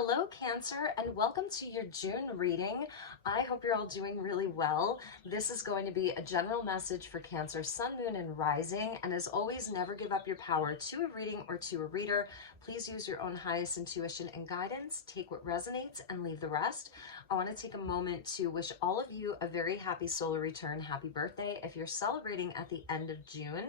Hello, Cancer, and welcome to your June reading. I hope you're all doing really well. This is going to be a general message for Cancer, Sun, Moon, and Rising. And as always, never give up your power to a reading or to a reader. Please use your own highest intuition and guidance. Take what resonates and leave the rest. I want to take a moment to wish all of you a very happy solar return. Happy birthday if you're celebrating at the end of June.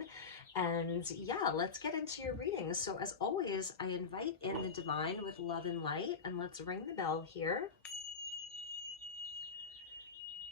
And yeah, let's get into your reading. So as always, I invite in the divine with love and light, and let's ring the bell here.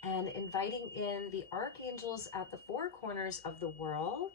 And inviting in the archangels at the four corners of the world.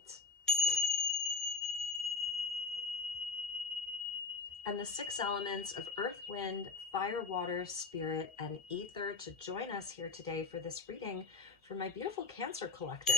And the six elements of earth, wind, fire, water, spirit, and ether to join us here today for this reading for my beautiful Cancer collective.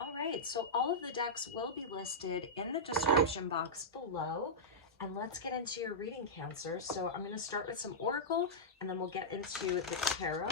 All right, so all of the decks will be listed in the description box below. And let's get into your reading, Cancer. So I'm going to start with some Oracle, and then we'll get into the Tarot.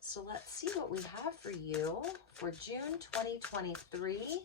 So let's see what we have for you for June 2023.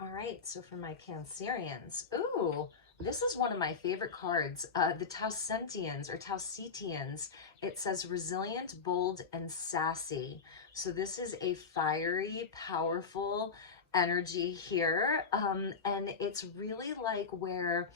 All right, so for my Cancerians, ooh, this is one of my favorite cards, the Tausentians or Tausetians. It says resilient, bold, and sassy. So this is a fiery, powerful energy here. And it's really like where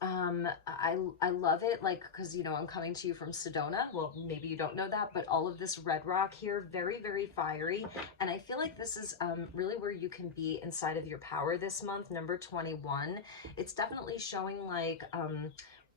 I love it, like, because you know I'm coming to you from Sedona. Well, maybe you don't know that, but all of this red rock here, very, very fiery. And I feel like this is really where you can be inside of your power this month, number 21. It's definitely showing like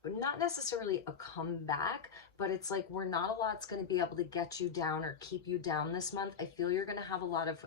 not necessarily a comeback, but it's like where not a lot's going to be able to get you down or keep you down this month. I feel you're going to have a lot of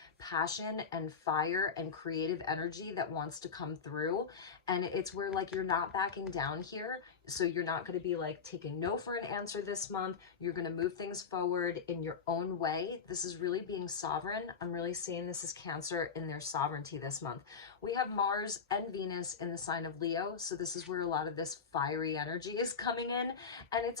passion and fire and creative energy that wants to come through. And it's where like you're not backing down here. So you're not going to be like taking no for an answer this month. You're going to move things forward in your own way. This is really being sovereign. I'm really seeing this as Cancer in their sovereignty this month. We have Mars and Venus in the sign of Leo. So this is where a lot of this fiery energy is coming in. And it's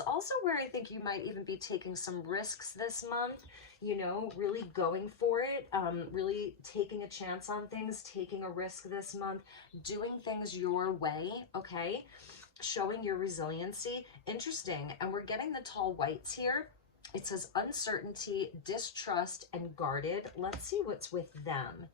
also where I think you might even be taking some risks this month, you know, really going for it, really taking a chance on things, taking a risk this month, doing things your way, okay? Showing your resiliency. Interesting. And we're getting the tall whites here. It says uncertainty, distrust, and guarded. Let's see what's with them.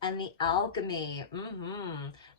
And the alchemy,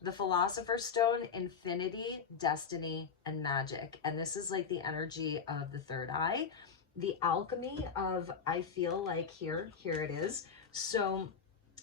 the philosopher's stone, infinity, destiny, and magic. And this is like the energy of the third eye. The alchemy of, I feel like here it is. So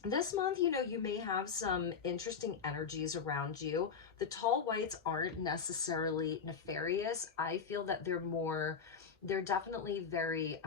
this month, you know, you may have some interesting energies around you. The tall whites aren't necessarily nefarious. I feel that they're definitely very,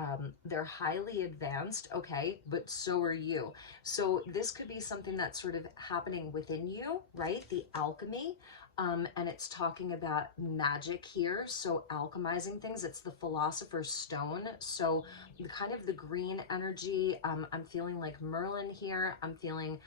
they're highly advanced, okay, but so are you. So this could be something that's sort of happening within you, right? The alchemy. And it's talking about magic here. So alchemizing things, it's the philosopher's stone. So kind of the green energy. I'm feeling like Merlin here. I'm feeling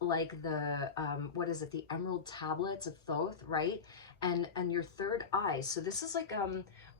like the, what is it? The emerald tablets of Thoth, right? And your third eye. So this is like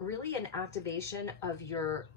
really an activation of your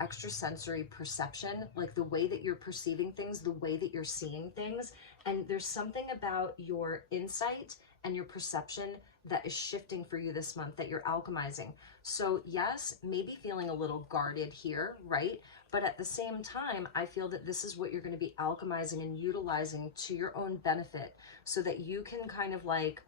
extrasensory perception, like the way that you're perceiving things, the way that you're seeing things. And there's something about your insight and your perception that is shifting for you this month, that you're alchemizing. So yes, maybe feeling a little guarded here, right? But at the same time, I feel that this is what you're going to be alchemizing and utilizing to your own benefit so that you can kind of like,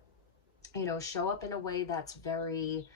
you know, show up in a way that's very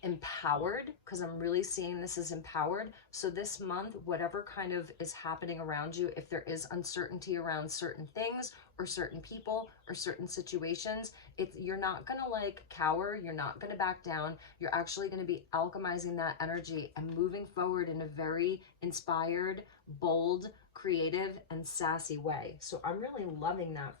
empowered, because I'm really seeing this as empowered. So this month, whatever kind of is happening around you, if there is uncertainty around certain things or certain people or certain situations, you're not going to like cower, you're not going to back down, you're actually going to be alchemizing that energy and moving forward in a very inspired, bold, creative, and sassy way. So I'm really loving that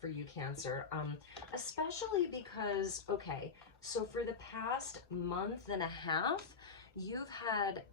for you, Cancer, especially because, okay, so for the past month and a half, you had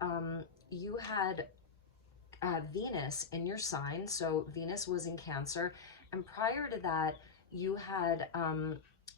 Venus in your sign. So Venus was in Cancer. And prior to that, you had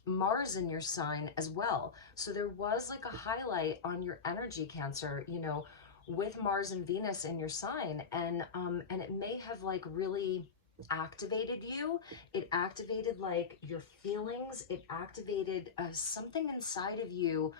Mars in your sign as well. So there was like a highlight on your energy, Cancer, you know, with Mars and Venus in your sign. And it may have like really activated you. It activated like your feelings. It activated something inside of you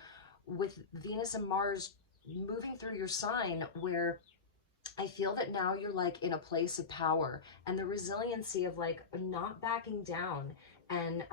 with Venus and Mars moving through your sign, where I feel that now you're like in a place of power, and the resiliency of like not backing down, and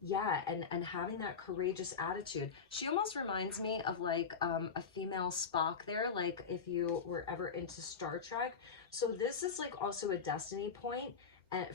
yeah, and having that courageous attitude. She almost reminds me of like a female Spock there, like if you were ever into Star Trek. So this is like also a destiny point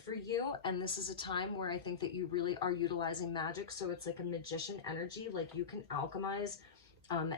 for you, and this is a time where I think that you really are utilizing magic. So it's like a magician energy, like you can alchemize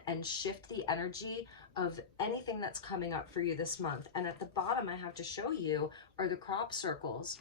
and shift the energy of anything that's coming up for you this month. And at the bottom, I have to show you are the crop circles,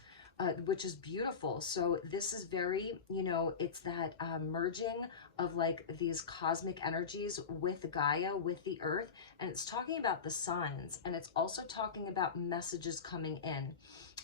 which is beautiful. So this is very, you know, it's that merging of like these cosmic energies with Gaia, with the earth. And it's talking about the signs, and it's also talking about messages coming in.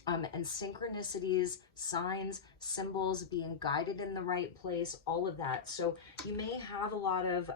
And synchronicities, signs, symbols, being guided in the right place, all of that. So you may have a lot of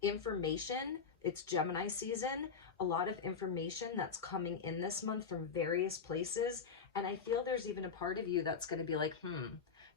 information. It's Gemini season, a lot of information that's coming in this month from various places. And I feel there's even a part of you that's going to be like,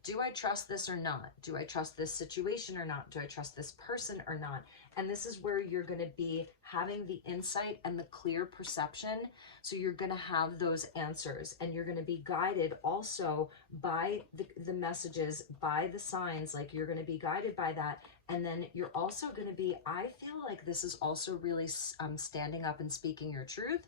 do I trust this or not? Do I trust this situation or not? Do I trust this person or not? And this is where you're going to be having the insight and the clear perception. So you're going to have those answers, and you're going to be guided also by the messages, by the signs. Like you're going to be guided by that. And then you're also going to be, I feel like this is also really standing up and speaking your truth.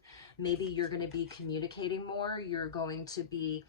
Maybe you're going to be communicating more. You're going to be,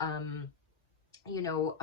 you know,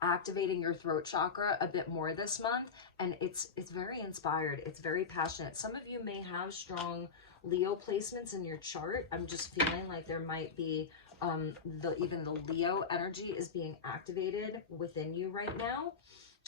activating your throat chakra a bit more this month. And it's very inspired. It's very passionate. Some of you may have strong Leo placements in your chart. I'm just feeling like there might be even the Leo energy is being activated within you right now.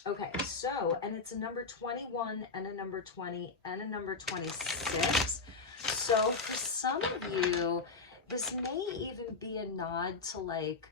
Okay, so, and it's a number 21 and a number 20 and a number 26. So for some of you, this may even be a nod to like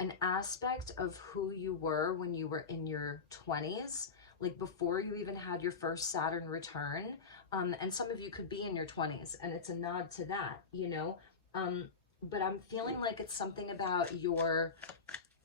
an aspect of who you were when you were in your 20s, like before you even had your first Saturn return. And some of you could be in your 20s, and it's a nod to that, you know. But I'm feeling like it's something about your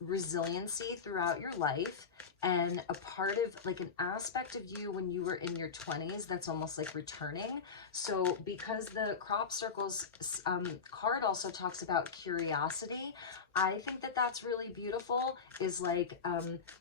resiliency throughout your life, and a part of like an aspect of you when you were in your 20s that's almost like returning. So because the crop circles card also talks about curiosity, I think that that's really beautiful. Is like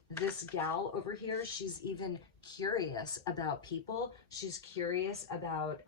this gal over here, she's even curious about people. She's curious about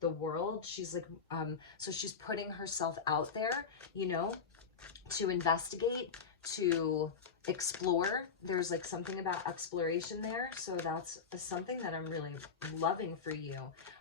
the world. She's like, so she's putting herself out there, you know, to investigate, to explore. There's like something about exploration there. So that's something that I'm really loving for you.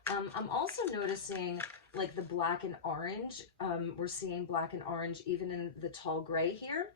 I'm also noticing like the black and orange. We're seeing black and orange even in the tall gray here,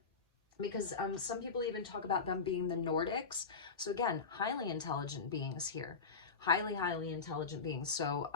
because some people even talk about them being the Nordics. So again, highly intelligent beings here, highly intelligent beings. So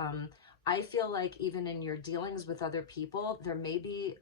I feel like even in your dealings with other people, there may be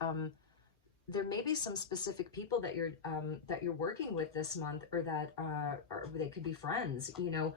some specific people that you're working with this month, or that or they could be friends, you know,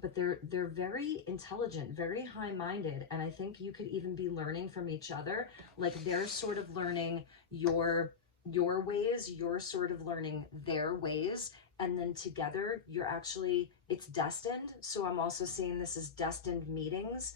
but they're very intelligent, very high-minded, and I think you could even be learning from each other. Like they're sort of learning your ways, you're sort of learning their ways, and then together you're actually, it's destined. So I'm also seeing this as destined meetings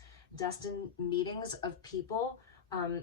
of people.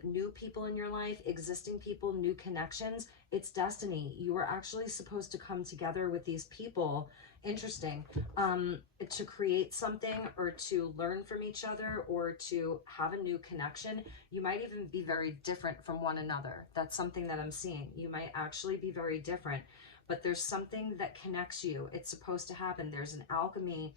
New people in your life, existing people, new connections. It's destiny. You are actually supposed to come together with these people. Interesting. To create something, or to learn from each other, or to have a new connection. You might even be very different from one another. That's something that I'm seeing. You might actually be very different, but there's something that connects you. It's supposed to happen. There's an alchemy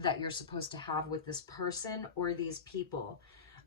that you're supposed to have with this person or these people.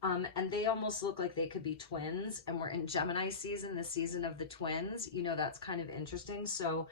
And they almost look like they could be twins, and we're in Gemini season, the season of the twins. You know, that's kind of interesting. So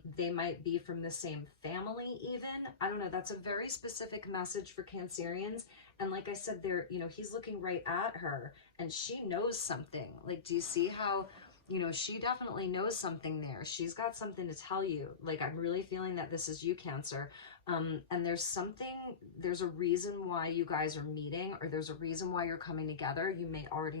they might be from the same family even. I don't know. That's a very specific message for Cancerians. And like I said, there, you know, he's looking right at her, and she knows something. Like, do you see how you know, she definitely knows something there. She's got something to tell you. Like, I'm really feeling that this is you, Cancer. And there's a reason why you guys are meeting, or there's a reason why you're coming together. You may already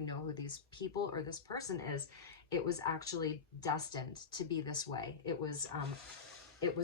know who these people or this person is. It was actually destined to be this way. It was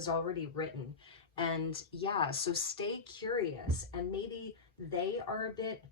already written. And yeah, so stay curious, and maybe they are a bit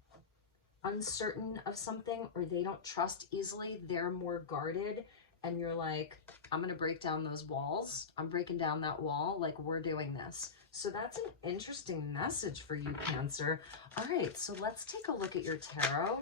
uncertain of something, or they don't trust easily. They're more guarded, and you're like, I'm gonna break down those walls. I'm breaking down that wall. Like, we're doing this. So that's an interesting message for you, Cancer. All right, so let's take a look at your tarot.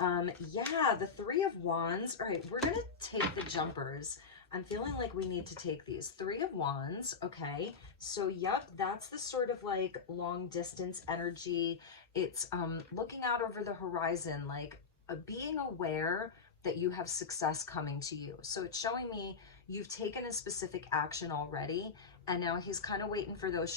Yeah, the Three of Wands. All right, we're gonna take the jumpers. I'm feeling like we need to take these. Three of Wands, okay. So, yep, that's the sort of like long distance energy. It's looking out over the horizon, like being aware that you have success coming to you. So it's showing me you've taken a specific action already, and now he's kind of waiting for those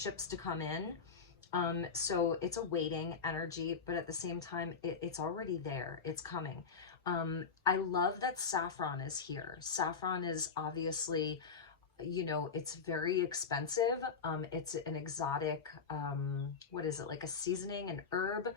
ships to come in. So it's a waiting energy, but at the same time, it's already there. It's coming. I love that Saffron is here. Saffron is obviously, you know, it's very expensive. It's an exotic, what is it, like a seasoning, an herb?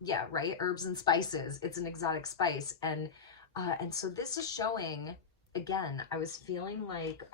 Yeah, right, herbs and spices. It's an exotic spice. And so this is showing, again, I was feeling like,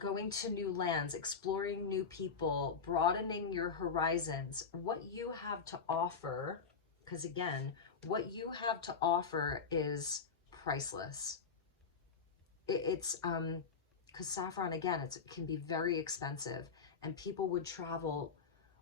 going to new lands, exploring new people, broadening your horizons, what you have to offer, because again, what you have to offer is priceless. It's because saffron, again, it can be very expensive, and people would travel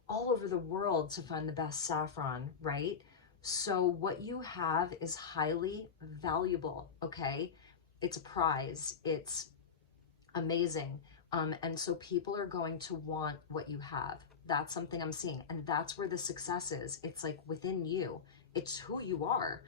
all over the world to find the best saffron, right? So what you have is highly valuable, okay? It's a prize. It's amazing. And so people are going to want what you have. That's something I'm seeing. And that's where the success is. It's like within you. It's who you are,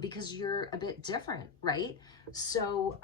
because you're a bit different, right? So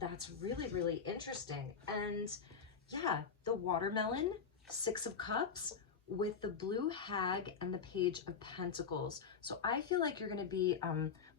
that's really, really interesting. And yeah, the watermelon, Six of Cups, with the blue hag and the Page of Pentacles. So I feel like you're going to be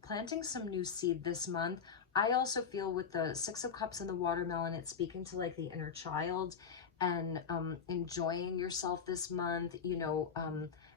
planting some new seed this month. I also feel with the Six of Cups and the watermelon, it's speaking to like the inner child and enjoying yourself this month, you know,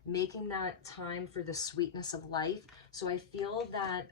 making that time for the sweetness of life. So I feel that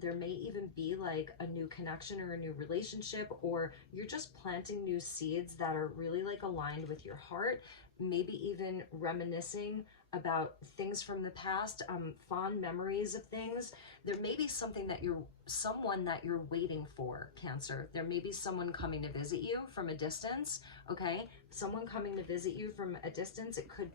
there may even be like a new connection or a new relationship, or you're just planting new seeds that are really like aligned with your heart, maybe even reminiscing about things from the past, fond memories of things. There may be someone that you're waiting for, Cancer. There may be someone coming to visit you from a distance, okay? Someone coming to visit you from a distance. It could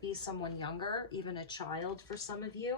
be someone younger, even a child for some of you.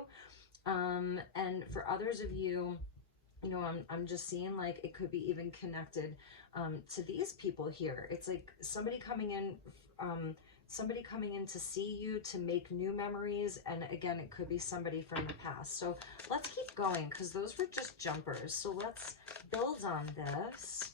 And for others of you, you know, I'm just seeing like it could be even connected to these people here. It's like somebody coming in to see you, to make new memories. And again, it could be somebody from the past. So let's keep going, because those were just jumpers. So let's build on this.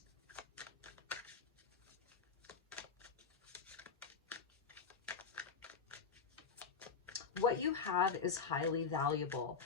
What you have is highly valuable.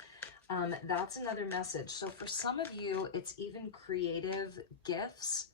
That's another message. So for some of you, it's even creative gifts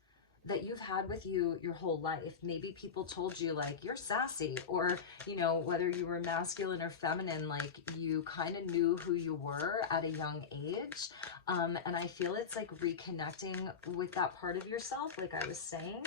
that you've had with you your whole life. Maybe people told you like, you're sassy, or, you know, whether you were masculine or feminine, like you kind of knew who you were at a young age. And I feel it's like reconnecting with that part of yourself, like I was saying.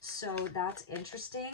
So that's interesting.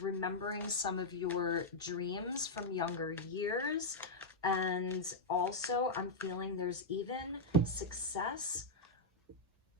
Remembering some of your dreams from younger years. And also I'm feeling there's even success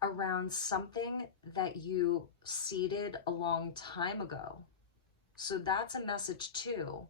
around something that you seeded a long time ago. So that's a message too.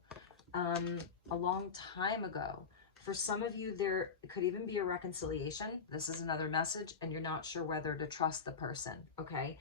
A long time ago. For some of you, there could even be a reconciliation. This is another message, and you're not sure whether to trust the person, okay?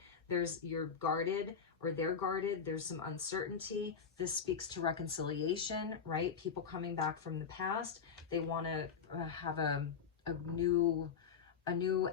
You're guarded, or they're guarded. There's some uncertainty. This speaks to reconciliation, right? People coming back from the past. They want to have a new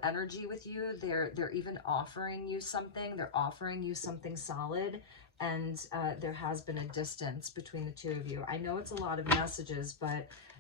energy with you. They're even offering you something. They're offering you something solid. And there has been a distance between the two of you. I know it's a lot of messages,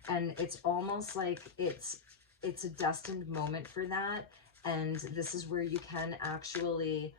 and it's almost like it's it's a destined moment for that. And this is where you can actually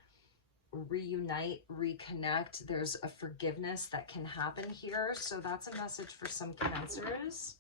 reunite, reconnect. There's a forgiveness that can happen here. So that's a message for some Cancers.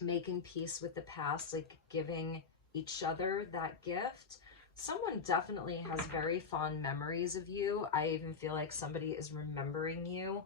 Making peace with the past, like giving each other that gift. Someone definitely has very fond memories of you. I even feel like somebody is remembering you.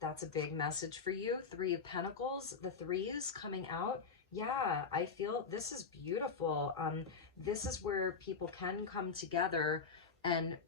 That's a big message for you. Three of Pentacles, the threes coming out. Yeah, I feel this is beautiful. This is where people can come together and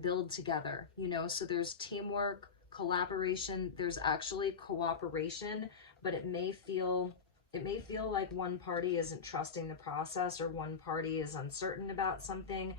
build together, you know. So there's teamwork, collaboration, there's actually cooperation, but it may feel like one party isn't trusting the process, or one party is uncertain about something.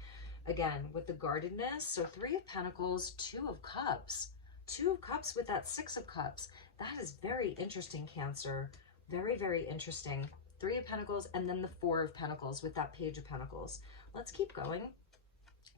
Again, with the guardedness, so Three of Pentacles, Two of Cups. Two of Cups with that Six of Cups. That is very interesting, Cancer. Very, very interesting. Three of Pentacles, and then the Four of Pentacles with that Page of Pentacles. Let's keep going.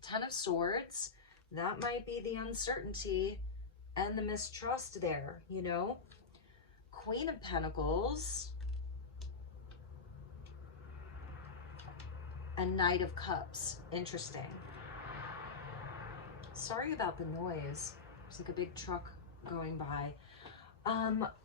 Ten of Swords. That might be the uncertainty and the mistrust there, you know. Queen of Pentacles. And Knight of Cups. Interesting. Sorry about the noise. It's like a big truck going by.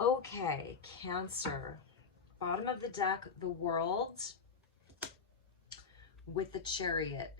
Okay, Cancer. Bottom of the deck, the World with the Chariot.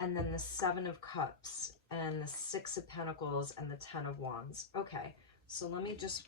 And then the Seven of Cups and the Six of Pentacles and the Ten of Wands. Okay, so let me just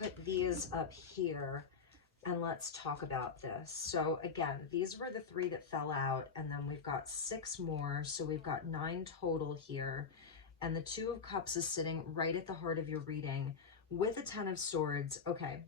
put these up here and let's talk about this. So again, these were the three that fell out, and then we've got six more, so we've got 9 total here. And the Two of Cups is sitting right at the heart of your reading with a Ten of Swords. Okay,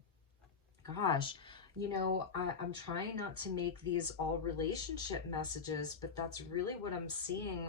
gosh, you know, I'm trying not to make these all relationship messages, but that's really what I'm seeing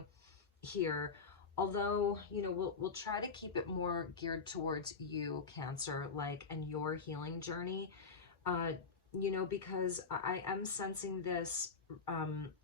here. Although, you know, we'll try to keep it more geared towards you, Cancer, like, and your healing journey. You know, because I am sensing this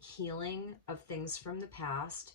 healing of things from the past.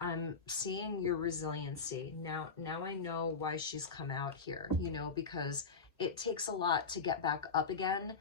I'm seeing your resiliency. Now I know why she's come out here, you know, because it takes a lot to get back up again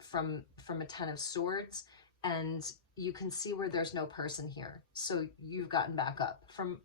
from a Ten of Swords, and you can see where there's no person here. So you've gotten back up from,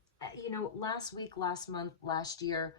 you know, last week, last month, last year,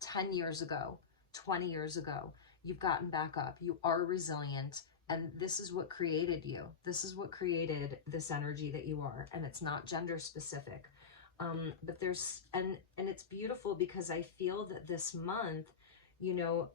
10 years ago, 20 years ago. You've gotten back up. You are resilient. And this is what created you. This is what created this energy that you are. And it's not gender specific. But there's, and it's beautiful because I feel that this month, you know,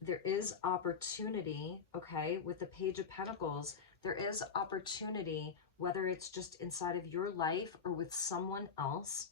there is opportunity, okay, with the Page of Pentacles. There is opportunity, whether it's just inside of your life or with someone else,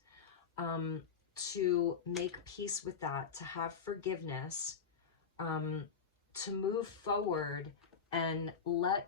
to make peace with that, to have forgiveness, to move forward and let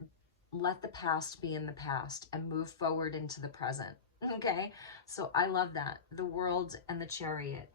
the past be in the past and move forward into the present. Okay, so I love that. The World and the Chariot.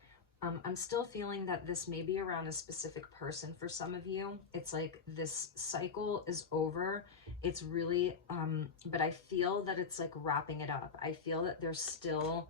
I'm still feeling that this may be around a specific person for some of you. It's like this cycle is over. It's really, but I feel that it's like wrapping it up. I feel that there's still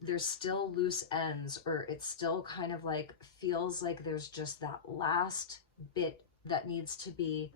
loose ends, or it's still kind of like feels like there's just that last bit that needs to be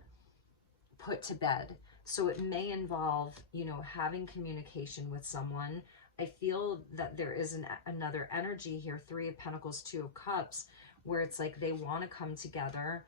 put to bed. So it may involve, you know, having communication with someone. I feel that there is another energy here, Three of Pentacles, Two of Cups, where it's like they want to come together.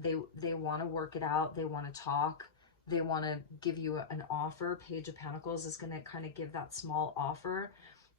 They want to work it out. They want to talk. They want to give you an offer. Page of Pentacles is going to kind of give that small offer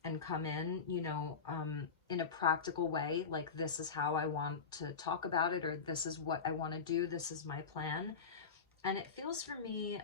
and come in, you know, in a practical way. Like, this is how I want to talk about it, or this is what I want to do. This is my plan. And it feels for me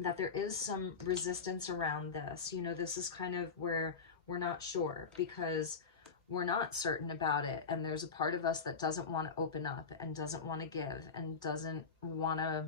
that there is some resistance around this. You know, this is kind of where we're not sure because we're not certain about it. And there's a part of us that doesn't want to open up and doesn't want to give and doesn't want to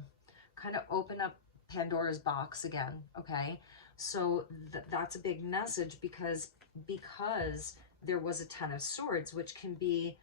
kind of open up Pandora's box again. Okay. So that's a big message because there was a Ten of Swords, which can be,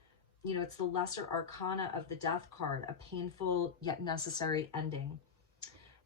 you know, it's the lesser arcana of the Death card, a painful yet necessary ending.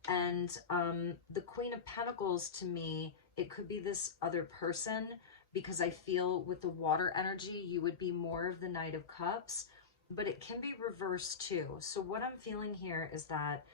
And the Queen of Pentacles, to me, it could be this other person, because I feel with the water energy, you would be more of the Knight of Cups. but it can be reversed too. So what I'm feeling here is that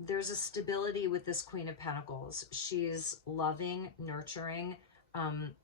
there's a stability with this Queen of Pentacles. She's loving, nurturing.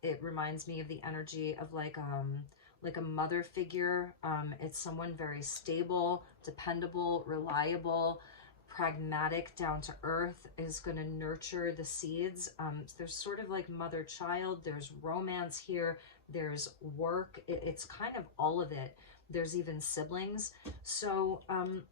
It reminds me of the energy of like a mother figure. It's someone very stable, dependable, reliable, pragmatic, down to earth, is going to nurture the seeds. There's sort of like mother-child. There's romance here. There's work. It's kind of all of it. There's even siblings. So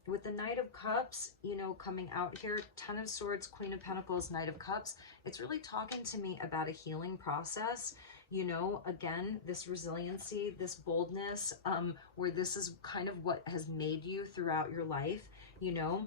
with the Knight of Cups, you know, coming out here, Ten of Swords, Queen of Pentacles, Knight of Cups, it's really talking to me about a healing process. You know, again, this resiliency, this boldness, where this is kind of what has made you throughout your life, you know.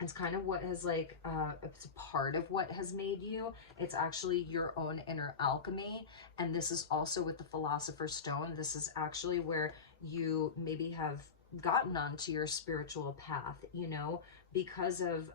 It's kind of what has like, it's a part of what has made you. It's actually your own inner alchemy. And this is also with the Philosopher's Stone. This is actually where you maybe have gotten onto your spiritual path, you know, because of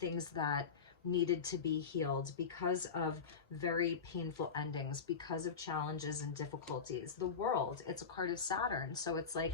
things that needed to be healed, because of very painful endings, because of challenges and difficulties. The World, it's a card of Saturn. So it's like,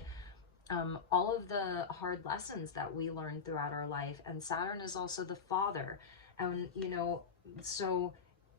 all of the hard lessons that we learn throughout our life. And Saturn is also the father. And, you know, so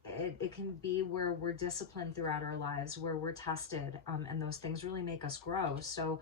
it can be where we're disciplined throughout our lives, where we're tested, and those things really make us grow. So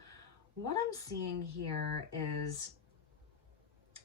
what I'm seeing here is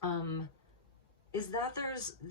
that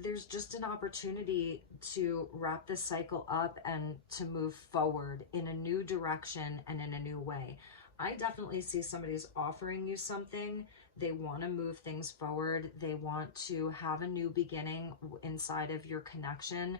there's just an opportunity to wrap this cycle up and to move forward in a new direction and in a new way. I definitely see somebody's offering you something. They want to move things forward. They want to have a new beginning inside of your connection,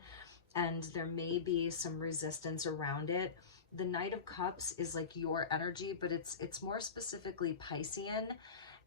and there may be some resistance around it. The Knight of Cups is like your energy, but it's more specifically Piscean.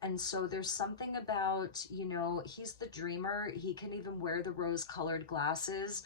And so there's something about, you know, he's the dreamer. He can even wear the rose-colored glasses.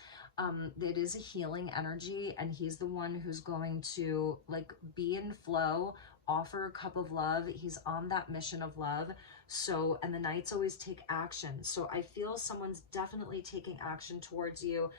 It is a healing energy, and he's the one who's going to like be in flow, offer a cup of love. He's on that mission of love. So, and the Knights always take action. So I feel someone's definitely taking action towards you.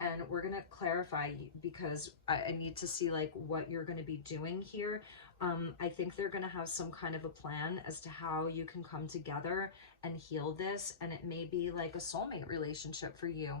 And we're going to clarify, because I need to see like what you're going to be doing here. I think they're going to have some kind of a plan as to how you can come together and heal this. And it may be like a soulmate relationship for you.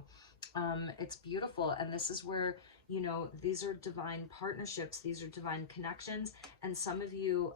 It's beautiful. And this is where, you know, these are divine partnerships. These are divine connections. And some of you,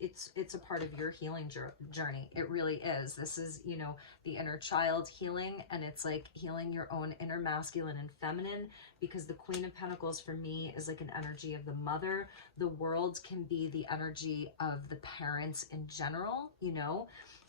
it's a part of your healing journey. It really is. This is, you know, the inner child healing, and it's like healing your own inner masculine and feminine, because the Queen of Pentacles for me is like an energy of the mother. The World can be the energy of the parents in general, you know,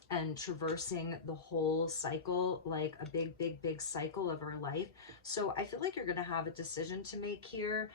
and traversing the whole cycle, like a big cycle of our life. So I feel like you're going to have a decision to make here.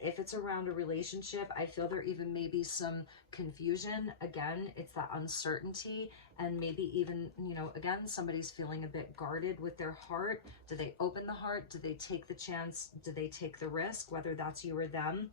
If it's around a relationship, I feel there even may be some confusion. Again, it's that uncertainty, and maybe even, you know, again, somebody's feeling a bit guarded with their heart. Do they open the heart? Do they take the chance? Do they take the risk? Whether that's you or them.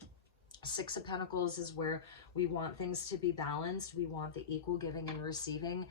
Six of Pentacles is where we want things to be balanced. We want the equal giving and receiving.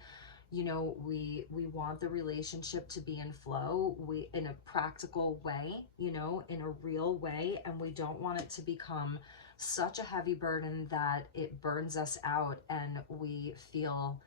You know, we want the relationship to be in flow, in a practical way, you know, in a real way, and we don't want it to become such a heavy burden that it burns us out and we feel,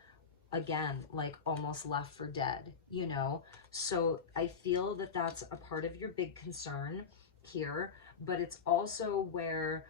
again, like almost left for dead, you know. So I feel that that's a part of your big concern here, but it's also where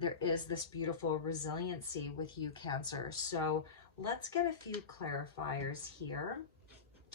there is this beautiful resiliency with you, Cancer. So let's get a few clarifiers here.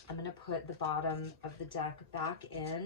I'm going to put the bottom of the deck back in,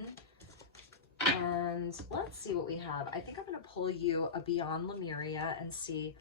and let's see what we have. I think I'm going to pull you a Beyond Lemuria and see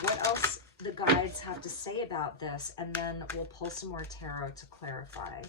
what else the guides have to say about this, and then we'll pull some more tarot to clarify.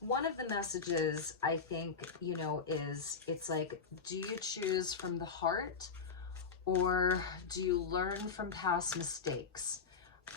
One of the messages, I think, you know, is it's like, do you choose from the heart, or do you learn from past mistakes?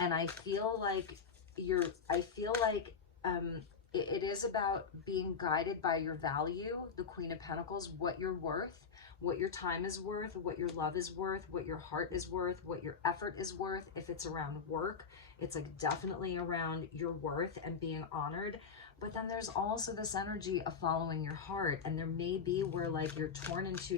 And I feel like it is about being guided by your value, the Queen of Pentacles, what you're worth, what your time is worth, what your love is worth, what your heart is worth, what your effort is worth. If it's around work, it's like definitely around your worth and being honored. But then there's also this energy of following your heart, and there may be where like you're torn in two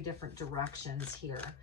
different directions here.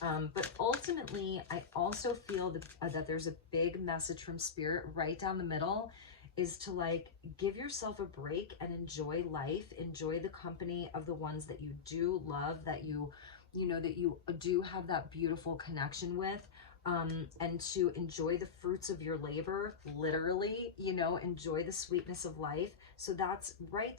But ultimately, I also feel that there's a big message from Spirit right down the middle, is to like give yourself a break and enjoy life, enjoy the company of the ones that you do love, that you know, that you do have that beautiful connection with, and to enjoy the fruits of your labor, literally, you know, enjoy the sweetness of life. So that's right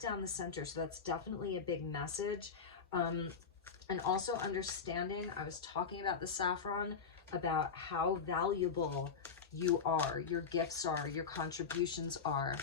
down the center. So that's definitely a big message. And also understanding, I was talking about the saffron, about how valuable you are, your gifts are, your contributions are.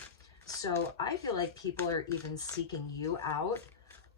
So I feel like people are even seeking you out.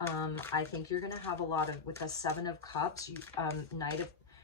I think you're going to have a lot of, with the Seven of Cups,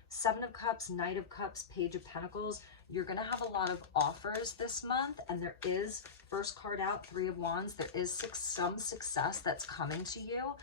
Seven of Cups, Knight of Cups, Page of Pentacles, you're going to have a lot of offers this month. And there is, first card out, Three of Wands, there is some success that's coming to you.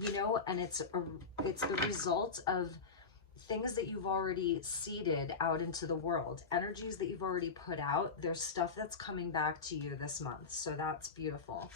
You know, and it's the result of things that you've already seeded out into the world, energies that you've already put out. There's stuff that's coming back to you this month, so that's beautiful.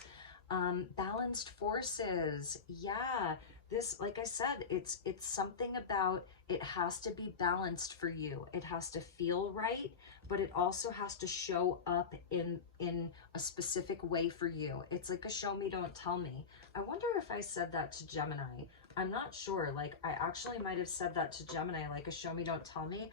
Balanced forces, yeah. This, like I said, it's something about, it has to be balanced for you. It has to feel right, but it also has to show up in a specific way for you. It's like a show me, don't tell me. I wonder if I said that to Gemini. I'm not sure. Like, I actually might have said that to Gemini, like a show me, don't tell me.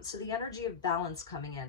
So the energy of balance coming in,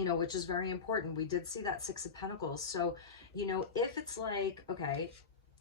you know, which is very important. We did see that Six of Pentacles. So, you know, if it's like, okay,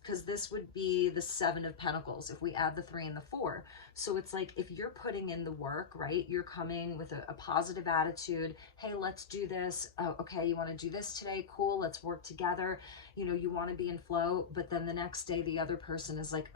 because this would be the Seven of Pentacles if we add the 3 and the 4. So it's like, if you're putting in the work, right, you're coming with a positive attitude. Hey, let's do this. Okay, you want to do this today? Cool, let's work together. You know, you want to be in flow, but then the next day the other person is like,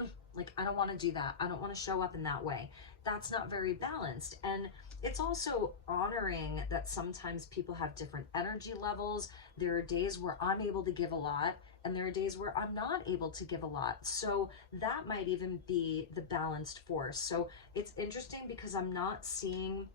I don't want to do that. I don't want to show up in that way. That's not very balanced. And it's also honoring that sometimes people have different energy levels. There are days where I'm able to give a lot, and there are days where I'm not able to give a lot. So that might even be the balanced force. So it's interesting because I'm not seeing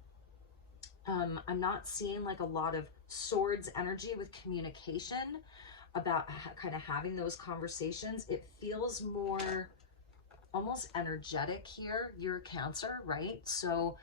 like a lot of swords energy with communication about kind of having those conversations. It feels more almost energetic here. You're Cancer, right? So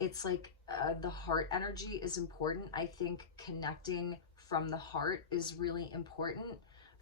it's like the heart energy is important. I think connecting from the heart is really important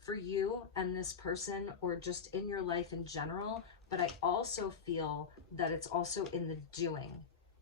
for you and this person, or just in your life in general. But I also feel that it's also in the doing.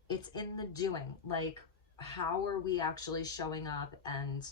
It's in the doing. Like, how are we actually showing up and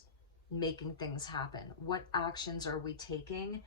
making things happen? What actions are we taking?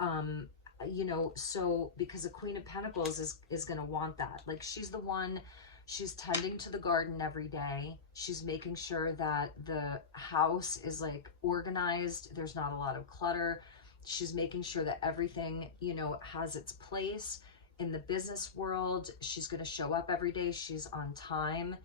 You know, so because the Queen of Pentacles is going to want that. Like, she's the one, she's tending to the garden every day. She's making sure that the house is like organized. There's not a lot of clutter. She's making sure that everything, you know, has its place. In the business world, she's going to show up every day. She's on time.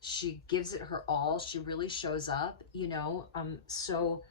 She gives it her all. She really shows up, you know. So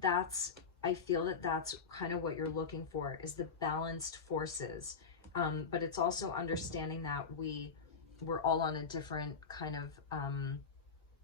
that's, I feel that that's kind of what you're looking for, is the balanced forces. But it's also understanding that we're all on a different kind of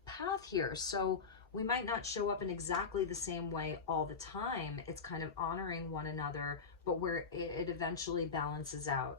path here. So we might not show up in exactly the same way all the time. It's kind of honoring one another, but where it eventually balances out.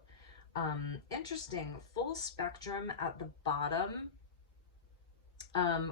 Interesting. Full spectrum at the bottom.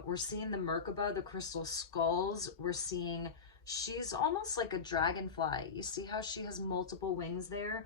We're seeing the Merkaba, the crystal skulls. We're seeing, she's almost like a dragonfly. You see how she has multiple wings there?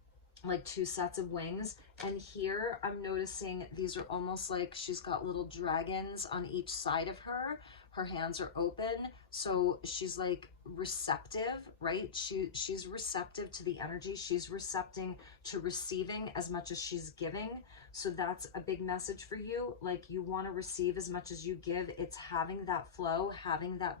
Like 2 sets of wings. And here I'm noticing these are almost like she's got little dragons on each side of her. Her hands are open. So she's like receptive, right? She's receptive to the energy. She's recepting to receiving as much as she's giving. So that's a big message for you. Like, you want to receive as much as you give. It's having that flow, having that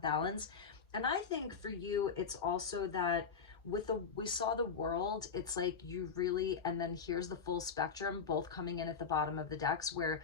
balance. And I think for you, it's also that we saw the world, it's like you really, and then here's the full spectrum, both coming in at the bottom of the decks, where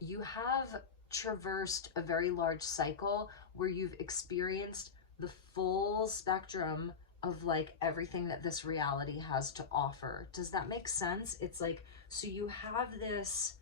you have traversed a very large cycle where you've experienced the full spectrum of like everything that this reality has to offer. Does that make sense? It's like, so you have this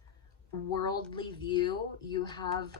worldly view, you have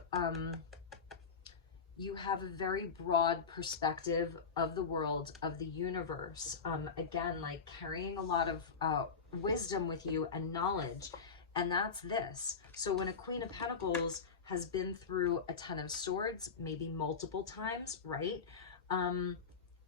a very broad perspective of the world, of the universe. Again, like carrying a lot of wisdom with you and knowledge. And that's this. So when a Queen of Pentacles has been through a Ten of Swords, maybe multiple times, right?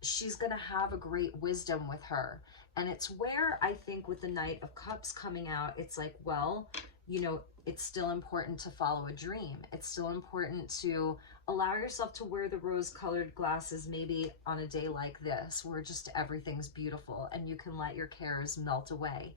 She's going to have a great wisdom with her. And it's where I think with the Knight of Cups coming out, it's like, well, you know, it's still important to follow a dream. It's still important to allow yourself to wear the rose-colored glasses maybe on a day like this, where just everything's beautiful and you can let your cares melt away.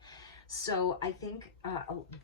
So I think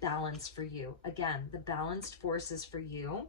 balance for you. Again, the balanced forces for you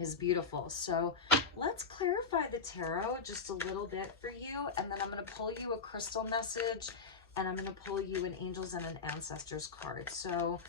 is beautiful. So let's clarify the tarot just a little bit for you, and then I'm going to pull you a crystal message, and I'm going to pull you an angels and an ancestors card. So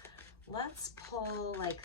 let's pull like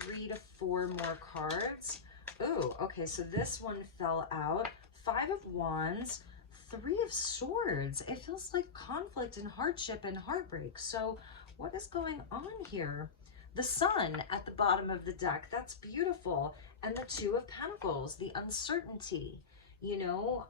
3 to 4 more cards. Ooh, okay, so this one fell out. 5 of Wands, 3 of Swords. It feels like conflict and hardship and heartbreak. So what is going on here? The Sun at the bottom of the deck. That's beautiful. And the 2 of Pentacles, the uncertainty, you know,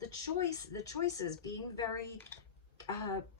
the choices, being very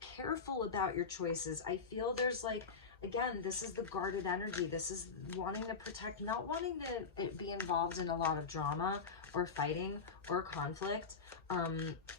careful about your choices. I feel there's like, again, this is the guarded energy. This is wanting to protect, not wanting to be involved in a lot of drama or fighting or conflict,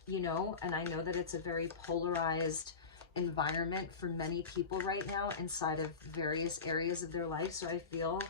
you know, and I know that it's a very polarized environment for many people right now inside of various areas of their life. So I feel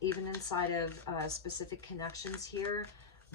even inside of specific connections here,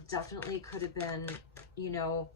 definitely could have been, you know,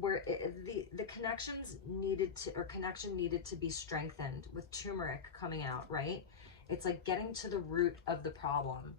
where the connections needed to, or connection needed to be strengthened with turmeric coming out, right? It's like getting to the root of the problem,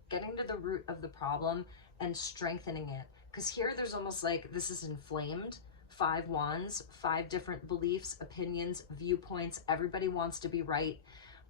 and strengthening it. Because here there's almost like this is inflamed. 5 wands, 5 different beliefs, opinions, viewpoints. Everybody wants to be right.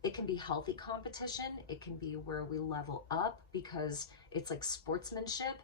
It can be healthy competition. It can be where we level up because it's like sportsmanship.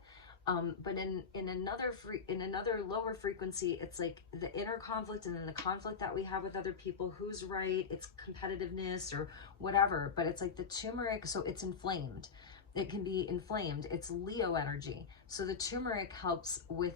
But in another lower frequency, it's like the inner conflict and then the conflict that we have with other people. Who's right? It's competitiveness or whatever. But it's like the turmeric, so it's inflamed. It can be inflamed. It's Leo energy. So the turmeric helps with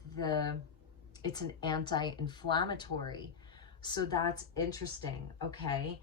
it's an anti-inflammatory. So that's interesting, okay?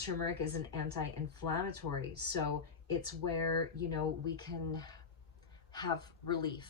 Turmeric is an anti-inflammatory. So it's where, you know, we can have relief.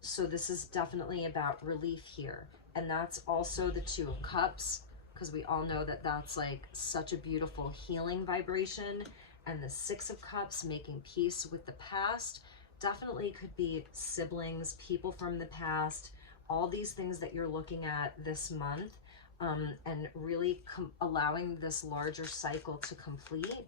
So this is definitely about relief here. And that's also the 2 of Cups, because we all know that that's like such a beautiful healing vibration. And the 6 of Cups, making peace with the past, definitely could be siblings, people from the past, all these things that you're looking at this month, and really allowing this larger cycle to complete.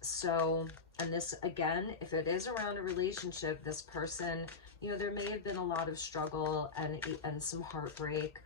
So, and this, again, if it is around a relationship, this person, you know, there may have been a lot of struggle and some heartbreak,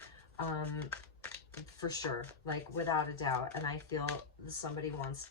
for sure, like without a doubt. And I feel somebody wants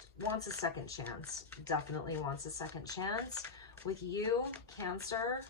a second chance, definitely wants a second chance with you, Cancer.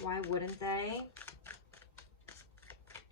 Why wouldn't they?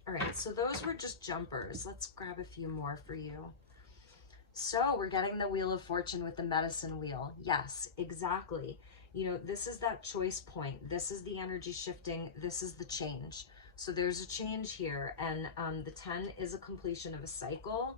All right, so those were just jumpers. Let's grab a few more for you. So we're getting the Wheel of Fortune with the Medicine Wheel. Yes, exactly. You know, this is that choice point. This is the energy shifting. This is the change. So there's a change here. And the 10 is a completion of a cycle.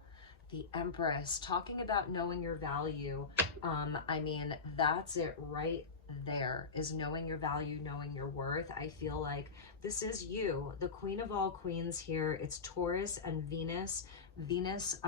The Empress, talking about knowing your value. I mean, that's it right there, is knowing your value, knowing your worth. I feel like this is you, the Queen of all queens here. It's Taurus and Venus. Venus,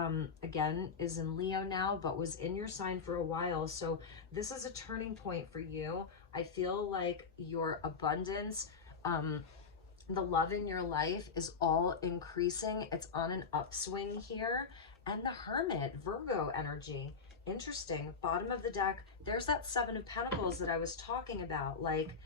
again, is in Leo now, but was in your sign for a while. So this is a turning point for you. I feel like your abundance, the love in your life is all increasing. It's on an upswing here. And the Hermit, Virgo energy. Interesting. Bottom of the deck, there's that 7 of Pentacles that I was talking about. Like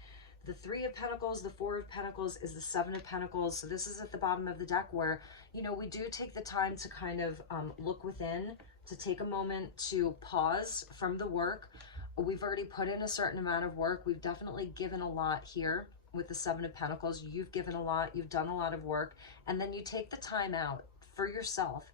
the 3 of Pentacles, the 4 of Pentacles is the 7 of Pentacles. So this is at the bottom of the deck where, you know, we do take the time to kind of look within, to take a moment to pause from the work. We've already put in a certain amount of work. We've definitely given a lot here with the 7 of Pentacles. You've given a lot. You've done a lot of work. And then you take the time out for yourself,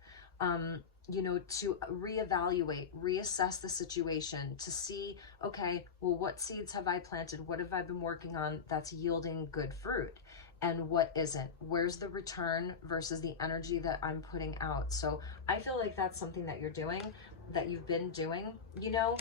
you know, to reevaluate, reassess the situation, to see, okay, well, what seeds have I planted? What have I been working on that's yielding good fruit? And what isn't? Where's the return versus the energy that I'm putting out? So I feel like that's something that you're doing. that you've been doing, you know,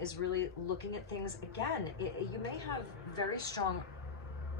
is really looking at things again. You may have very strong,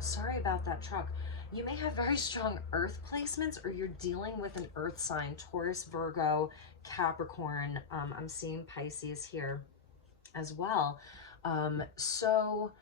sorry about that truck. You may have very strong earth placements, or you're dealing with an earth sign, Taurus, Virgo, Capricorn. I'm seeing Pisces here as well. So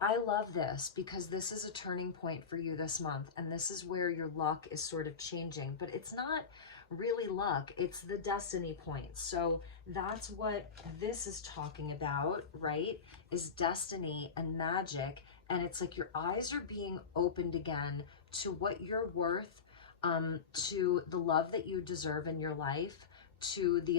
I love this because this is a turning point for you this month, and this is where your luck is sort of changing, but it's not really luck, it's the destiny point. So that's what this is talking about, right? Is destiny and magic. And it's like your eyes are being opened again to what you're worth, to the love that you deserve in your life, to the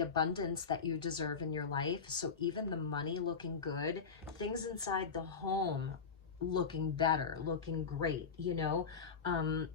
abundance that you deserve in your life. So even the money looking good, things inside the home looking better, looking great, you know.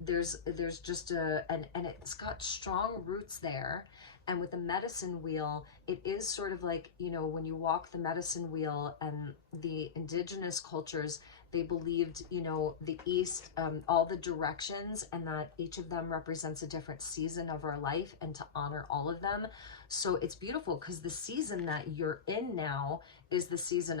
There's just and it's got strong roots there. And with the medicine wheel, it is sort of like, you know, when you walk the medicine wheel, and the indigenous cultures, they believed, you know, the East, all the directions, and that each of them represents a different season of our life, and to honor all of them. So it's beautiful because the season that you're in now is the season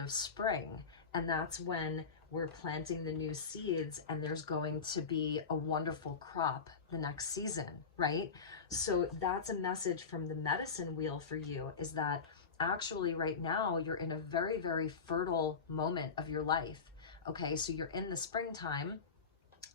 of spring. And that's when we're planting the new seeds, and there's going to be a wonderful crop the next season, right? So that's a message from the medicine wheel for you, is that actually right now you're in a very, very fertile moment of your life. Okay, so you're in the springtime,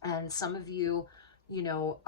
and some of you, you know,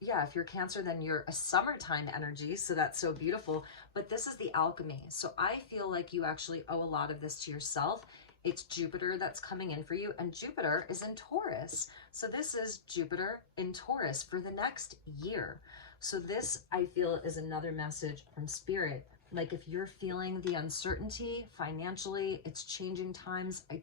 yeah, if you're Cancer, then you're a summertime energy, so that's so beautiful. But this is the alchemy. So I feel like you actually owe a lot of this to yourself. It's Jupiter that's coming in for you, and Jupiter is in Taurus. So this is Jupiter in Taurus for the next year. So this, I feel, is another message from Spirit. Like if you're feeling the uncertainty financially, it's changing times, I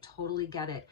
totally get it.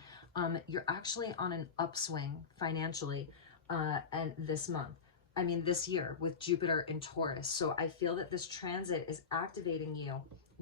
You're actually on an upswing financially, and this month. I mean, this year with Jupiter in Taurus. So I feel that this transit is activating you.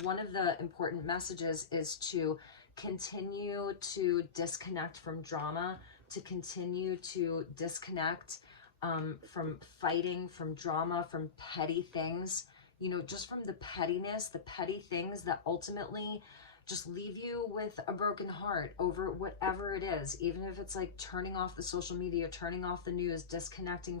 One of the important messages is to continue to disconnect from drama, to continue to disconnect from fighting, from drama, from petty things, you know, just from the pettiness, the petty things that ultimately just leave you with a broken heart over whatever it is, even if it's like turning off the social media, turning off the news, disconnecting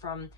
from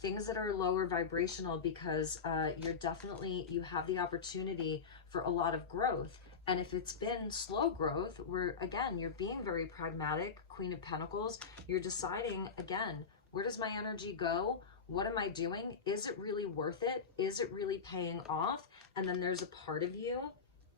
things that are lower vibrational, because you have the opportunity for a lot of growth. And if it's been slow growth, where again, you're being very pragmatic, Queen of Pentacles, you're deciding again, where does my energy go? What am I doing? Is it really worth it? Is it really paying off? And then there's a part of you,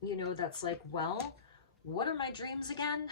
you know, that's like, well, what are my dreams again?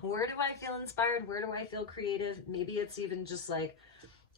Where do I feel inspired? Where do I feel creative? Maybe it's even just like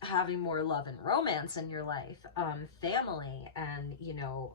having more love and romance in your life, family, and you know,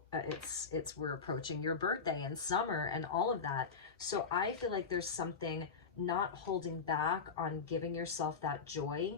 we're approaching your birthday and summer and all of that. So I feel like there's something, not holding back on giving yourself that joy,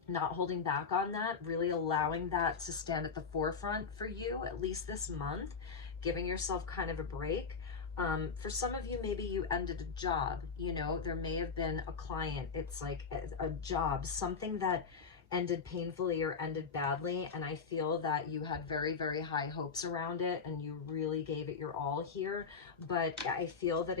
not holding back on that, really allowing that to stand at the forefront for you, at least this month, giving yourself kind of a break. For some of you, maybe you ended a job, you know, there may have been a client, it's like a job, something that ended painfully or ended badly, and I feel that you had very, very high hopes around it, and you really gave it your all here. But I feel that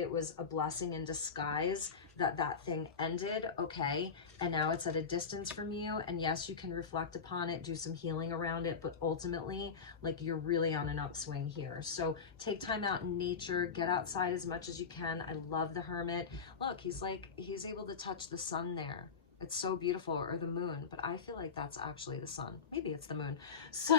it was a blessing in disguise that that thing ended, okay, and now it's at a distance from you. And yes, you can reflect upon it, do some healing around it, but ultimately, like, you're really on an upswing here. So take time out in nature, get outside as much as you can. I love the Hermit. Look, he's able to touch the sun there. It's so beautiful, or the moon, but I feel like that's actually the sun. Maybe it's the moon. So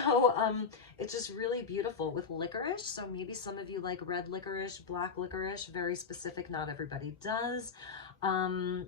it's just really beautiful with licorice. So maybe some of you like red licorice, black licorice, very specific. Not everybody does.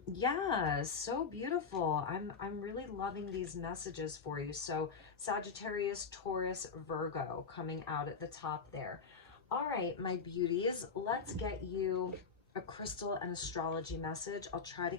Yeah, so beautiful. I'm really loving these messages for you. So Sagittarius, Taurus, Virgo coming out at the top there. All right, my beauties, let's get you a crystal and astrology message. I'll try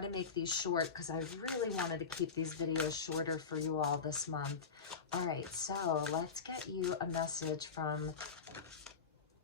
to make these short because I really wanted to keep these videos shorter for you all this month. All right, so let's get you a message from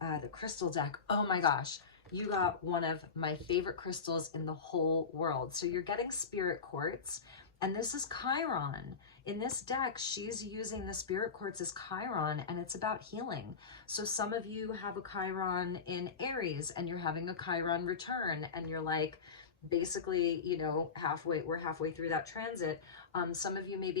the crystal deck. Oh my gosh, you got one of my favorite crystals in the whole world. So you're getting spirit quartz, And this is Chiron. In this deck, she's using the spirit quartz as Chiron, and it's about healing. So some of you have a Chiron in Aries, and you're having a Chiron return, and you're like, basically, you know, we're halfway through that transit. Some of you, maybe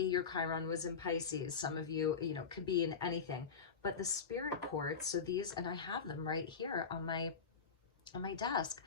your Chiron was in Pisces. Some of you, you know, could be in anything. But the spirit quartz, so these, and I have them right here on my desk.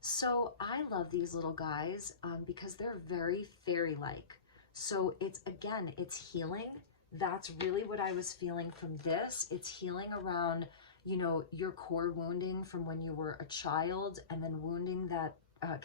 So I love these little guys because they're very fairy-like. So it's, again, it's healing. That's really what I was feeling from this. It's healing around, you know, your core wounding from when you were a child, and then wounding that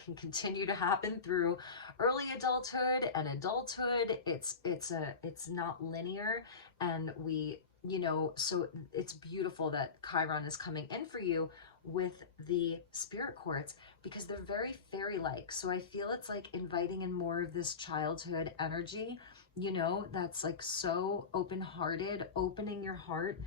can continue to happen through early adulthood and adulthood. It's not linear, and we, you know, so it's beautiful that Chiron is coming in for you with the spirit quartz, because they're very fairy-like. So I feel it's like inviting in more of this childhood energy, you know, that's like so open-hearted, opening your heart.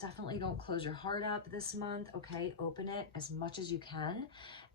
Definitely don't close your heart up this month, okay? Open it as much as you can,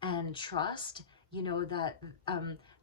and trust, you know, that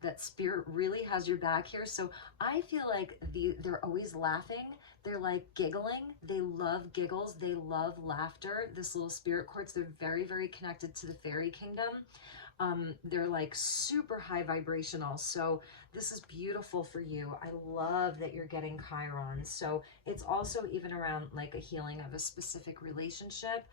that spirit really has your back here. So I feel like they're always laughing. They're like giggling. They love giggles. They love laughter. This little spirit quartz, they're very, very connected to the fairy kingdom. They're like super high vibrational. So this is beautiful for you. I love that you're getting Chiron. So it's also even around like a healing of a specific relationship,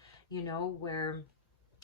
you know, where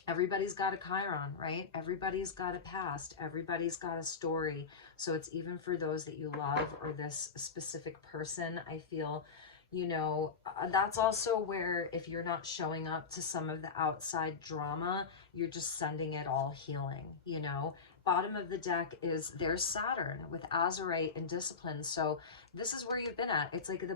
everybody's got a Chiron, right? Everybody's got a past. Everybody's got a story. So it's even for those that you love, or this specific person, I feel, you know, that's also where if you're not showing up to some of the outside drama, you're just sending it all healing, you know. Bottom of the deck is there's Saturn with Azurite and discipline. So this is where you've been at. It's like at the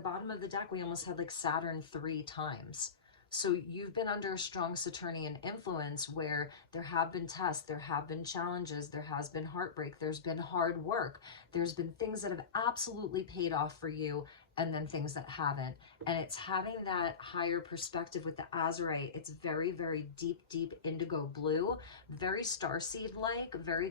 bottom of the deck, we almost had like Saturn 3 times. So you've been under a strong Saturnian influence where there have been tests, there have been challenges, there has been heartbreak, there's been hard work, there's been things that have absolutely paid off for you, and then things that haven't. And it's having that higher perspective with the Azurite. It's very, very deep, deep indigo blue, very starseed-like, very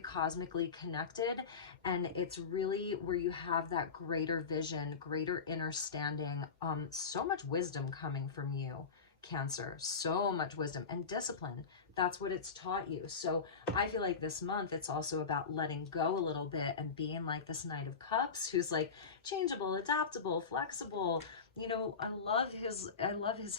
cosmically connected. And it's really where you have that greater vision, greater understanding, so much wisdom coming from you, Cancer. So much wisdom and discipline. That's what it's taught you. So I feel like this month it's also about letting go a little bit and being like this Knight of Cups, who's like changeable, adaptable, flexible. You know, I love his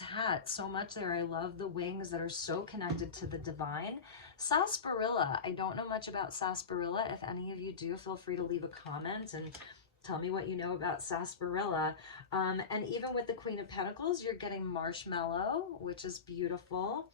hat so much there. I love the wings that are so connected to the divine. Sarsaparilla. I don't know much about sarsaparilla. If any of you do, feel free to leave a comment and tell me what you know about sarsaparilla. And even with the Queen of Pentacles, you're getting marshmallow, which is beautiful.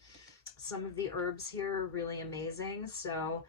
Some of the herbs here are really amazing. So,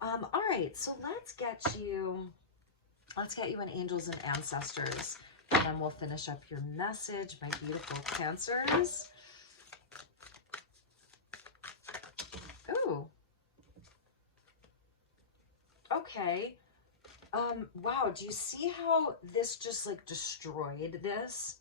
all right, so let's get you an angels and ancestors, and then we'll finish up your message, my beautiful Cancers. Ooh. Okay. Wow, do you see how this just like destroyed this?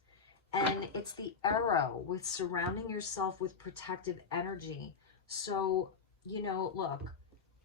And it's the arrow with surrounding yourself with protective energy. So, you know, look,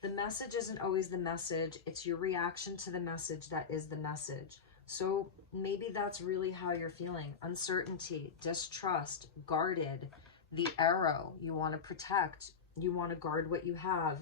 the message isn't always the message. It's your reaction to the message that is the message. So maybe that's really how you're feeling. Uncertainty, distrust, guarded, the arrow. You want to protect. You want to guard what you have.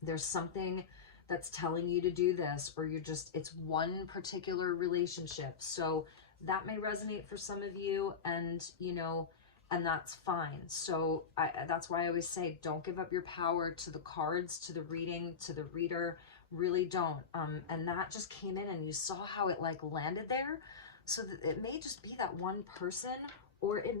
There's something that's telling you to do this, or you're just, it's one particular relationship. So that may resonate for some of you, and, you know, and that's fine. So that's why I always say, don't give up your power to the cards, to the reading, to the reader. Really don't. And that just came in, and you saw how it like landed there. So that it may just be that one person, or it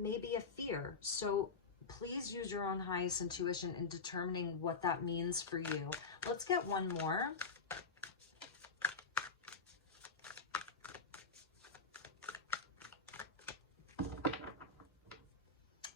may be a fear. So please use your own highest intuition in determining what that means for you. Let's get one more.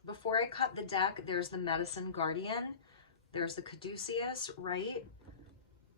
Before I cut the deck, there's the Medicine Guardian. There's the Caduceus, right?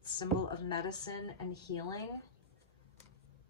Symbol of medicine and healing.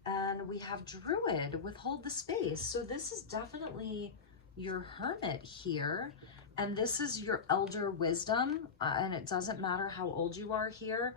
And we have Druid with Hold the Space. So this is definitely your Hermit here. And this is your elder wisdom. And it doesn't matter how old you are here.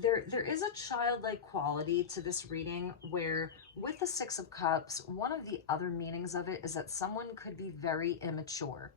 there is a childlike quality to this reading where with the Six of Cups, one of the other meanings of it is that someone could be very immature.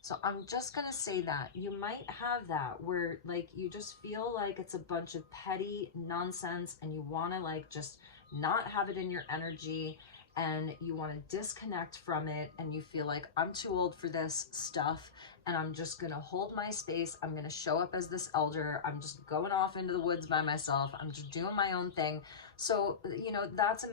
So I'm just going to say that you might have that where like you just feel like it's a bunch of petty nonsense and you want to like just not have it in your energy and you want to disconnect from it and you feel like I'm too old for this stuff and I'm just going to hold my space. I'm going to show up as this elder. I'm just going off into the woods by myself. I'm just doing my own thing. So, you know, that's a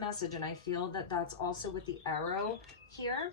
message. And I feel that that's also with the arrow here.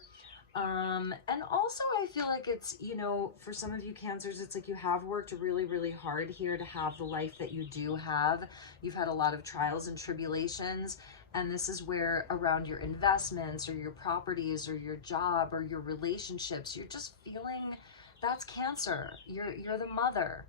And also I feel like it's, you know, for some of you Cancers, it's like you have worked really, really hard here to have the life that you do have. You've had a lot of trials and tribulations. And this is where around your investments or your properties or your job or your relationships, you're just feeling that's Cancer. You're the mother.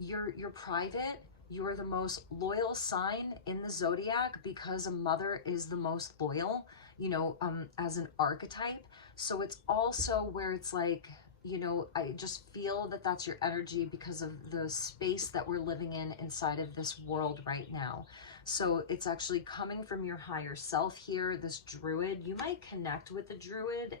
You're private. You're the most loyal sign in the zodiac because a mother is the most loyal, you know, as an archetype. So it's also where it's like, you know, I just feel that that's your energy because of the space that we're living in inside of this world right now. So it's actually coming from your higher self here, this druid. You might connect with the druid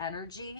energy.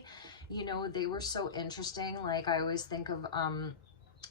You know, they were so interesting. Like I always think of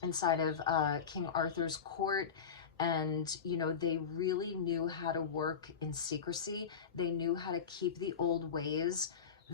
inside of King Arthur's court. And, you know, they really knew how to work in secrecy. They knew how to keep the old ways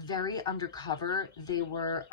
very undercover. They were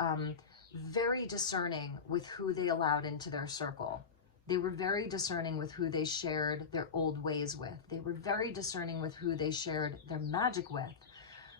very discerning with who they allowed into their circle. They were very discerning with who they shared their old ways with. They were very discerning with who they shared their magic with.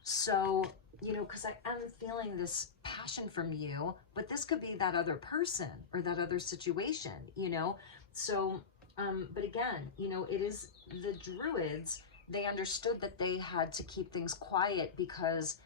So, you know, because I am feeling this passion from you, but this could be that other person or that other situation, you know? So, but again, you know, it is the druids, they understood that they had to keep things quiet because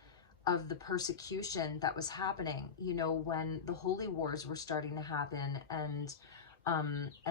of the persecution that was happening, you know, when the holy wars were starting to happen and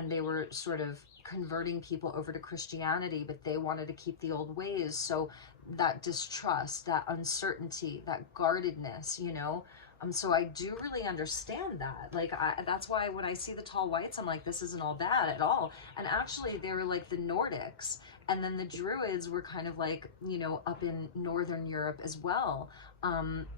they were sort of converting people over to Christianity, but they wanted to keep the old ways. So that distrust, that uncertainty, that guardedness, you know, so I do really understand that. Like, that's why when I see the tall whites, I'm like, this isn't all bad at all. And actually they were like the Nordics, and then the druids were kind of like, you know, up in Northern Europe as well.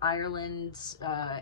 Ireland,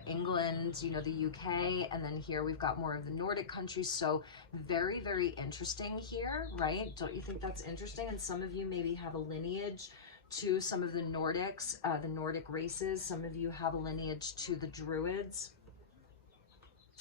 England, you know, the UK, and then here we've got more of the Nordic countries. So very, very interesting here, right? Don't you think that's interesting? And some of you maybe have a lineage to some of the Nordics, the Nordic races. Some of you have a lineage to the druids.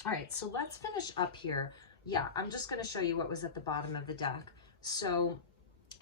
All right, so let's finish up here. Yeah, I'm just going to show you what was at the bottom of the deck. So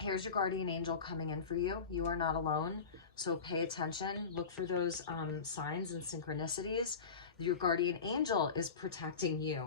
here's your guardian angel coming in for you. You are not alone. So pay attention. Look for those signs and synchronicities. Your guardian angel is protecting you.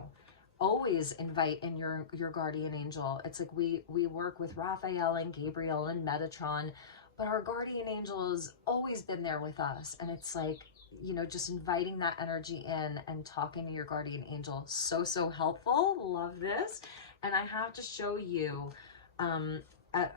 Always invite in your guardian angel. It's like we work with Raphael and Gabriel and Metatron, but our guardian angel has always been there with us. And it's like, you know, just inviting that energy in and talking to your guardian angel. So, so helpful. Love this. And I have to show you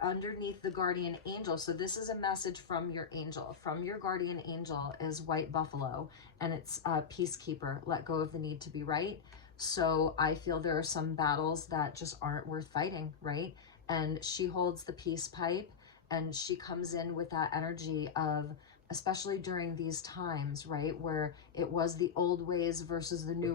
underneath the guardian angel. So this is a message from your angel. From your guardian angel is white buffalo, and it's peacekeeper. Let go of the need to be right. So I feel there are some battles that just aren't worth fighting, right? And she holds the peace pipe, and she comes in with that energy of, especially during these times, right, where it was the old ways versus the new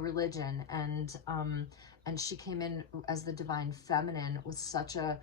religion, and she came in as the divine feminine with such a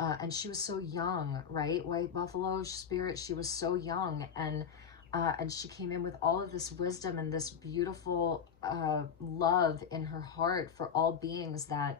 and she was so young, right? White buffalo spirit, she was so young, and she came in with all of this wisdom and this beautiful love in her heart for all beings. That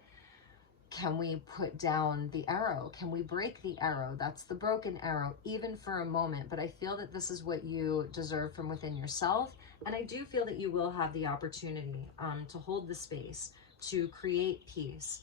can we put down the arrow? Can we break the arrow? That's the broken arrow, even for a moment. But I feel that this is what you deserve from within yourself. And I do feel that you will have the opportunity to hold the space, to create peace,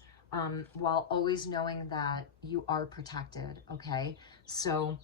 while always knowing that you are protected, okay? So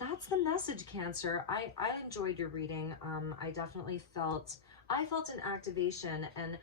that's the message, Cancer. I enjoyed your reading. I definitely felt an activation and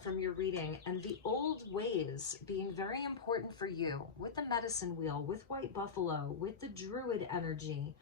from your reading, and the old ways being very important for you with the medicine wheel, with white buffalo, with the druid energy,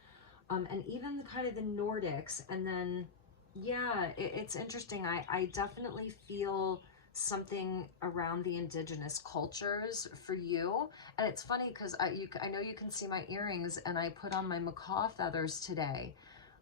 and even kind of the Nordics. And then, yeah, it's interesting. I definitely feel something around the indigenous cultures for you. And it's funny because I know you can see my earrings, and I put on my macaw feathers today.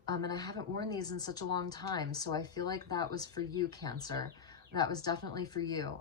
And I haven't worn these in such a long time, so I feel like that was for you, Cancer. That was definitely for you.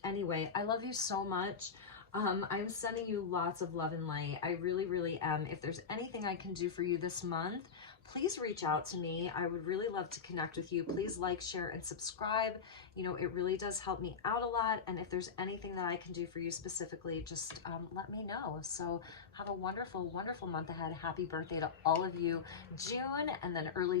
Anyway, I love you so much. I'm sending you lots of love and light. I really, really am. If there's anything I can do for you this month, please reach out to me. I would really love to connect with you. Please like, share, and subscribe. You know, it really does help me out a lot. And if there's anything that I can do for you specifically, just let me know. So have a wonderful, wonderful month ahead. Happy birthday to all of you, June and then early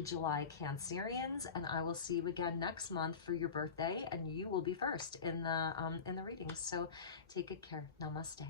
July Cancerians. And I will see you again next month for your birthday, and you will be first in the readings. So take good care. Namaste.